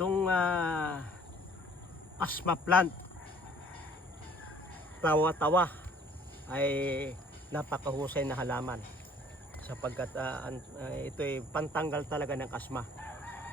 Itong asthma plant, tawa-tawa, ay napakahusay na halaman sapagkat ito ay pantanggal talaga ng asthma.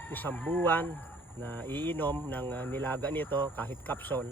Isang buwan na iinom ng nilaga nito, kahit kapsol,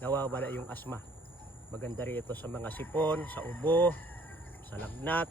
nawawala yung asthma. Maganda rin ito sa mga sipon, sa ubo, sa lagnat,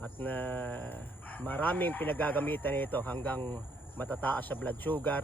at maraming pinagagamitan nito hanggang matataas sa blood sugar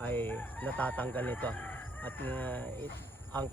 ay natatanggal nito. At ang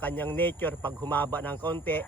kanyang nature, pag humaba ng konti,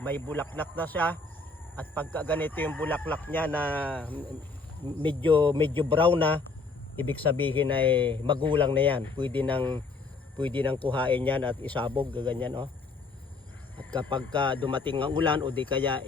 may bulaklak na siya, at pagka ganito yung bulaklak niya na medyo brown na, ibig sabihin ay magulang na yan. Pwede nang kuhain yan at isabog, ganyan, oh. At kapag dumating ang ulan o di kaya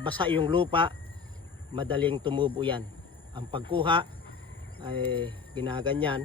basa yung lupa, madaling tumubo yan. Ang pagkuha ay ginaganyan,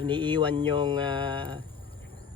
iniiwan yung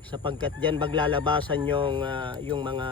sapagkat diyan maglalabasan yung mga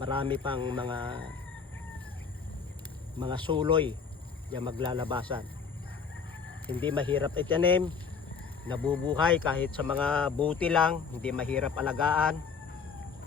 marami pang mga suloy, diyan maglalabasan. Hindi mahirap itanim, nabubuhay kahit sa mga buti lang, hindi mahirap alagaan.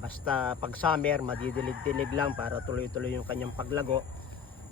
Basta pag summer, madidilig-dilig lang para tuloy-tuloy yung kanyang paglago.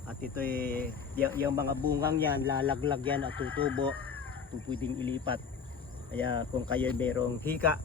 At ito yung mga bungang yan, lalaglag yan at tutubo, pwedeng ilipat. Kaya kung kayo mayroong hika,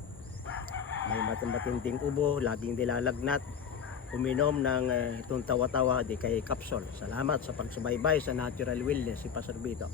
may matinding ubo, laging nilalagnat, uminom ng itong tawa-tawa di kay kapsol. Salamat sa pagsubaybay sa Natural Wellness, si Pastor Vito.